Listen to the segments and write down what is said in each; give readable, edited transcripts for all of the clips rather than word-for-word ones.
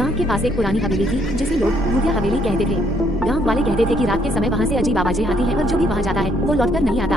गांव के पास एक पुरानी हवेली थी जिसे लोग भूतिया हवेली कहते थे। गांव वाले कहते थे कि रात के समय वहां से अजीब आवाजें आती हैं और जो भी वहां जाता है वो लौटकर नहीं आता।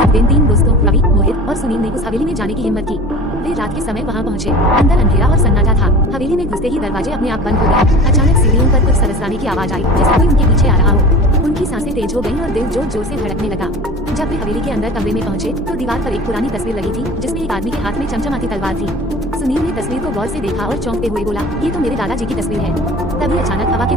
एक दिन 3 दोस्तों रवि, मोहित और सुनील ने उस हवेली में जाने की हिम्मत की। वे रात के समय वहां पहुंचे। अंदर अंधेरा और सन्नाटा था। हवेली में घुसते ही दरवाजे अपने आप बंद हो गए। अचानक सीढ़ियों पर कुछ सरसराने की आवाज आई, जैसे कोई उनके पीछे आ रहा हो। उनकी सांसें तेज हो गईं और दिल जोर जोर से धड़कने लगा। जब वे हवेली के अंदर कमरे में पहुंचे तो दीवार पर एक पुरानी तस्वीर लगी थी जिसमें एक आदमी के हाथ में चमचमाती तलवार थी। सुनील ने तस्वीर को गौर से देखा और चौंकते हुए बोला, ये तो मेरे दादाजी की तस्वीर है। तभी अचानक हवा के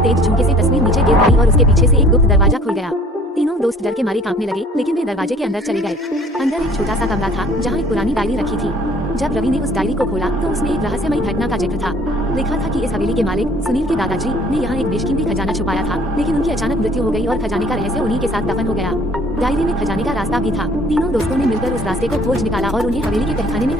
तेज झोंके से तस्वीर नीचे गिर गई और उसके पीछे से एक गुप्त दरवाजा खुल गया। तीनों दोस्त डर के मारे कांपने लगे, लेकिन वे दरवाजे के अंदर चले गए। अंदर एक छोटा सा कमरा था जहाँ एक पुरानी डायरी रखी थी। जब रवि ने उस डायरी को खोला तो उसमें एक रहस्यमयी घटना का जिक्र था। लिखा था कि इस हवेली के मालिक सुनील के दादाजी ने यहाँ एक बेशकीमती खजाना छुपाया था, लेकिन उनकी अचानक मृत्यु हो गई और खजाने का रहस्य उन्हीं के साथ दफन हो गया। डायरी में खजाने का रास्ता भी था। तीनों दोस्तों ने मिलकर उस रास्ते को खोज निकाला और उन्हें हवेली के तहखाने में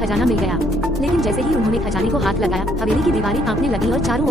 खजाना मिल गया। लेकिन जैसे ही उन्होंने खजाने को हाथ लगाया, हवेली की दीवारें कांपने लगी और चारों ओर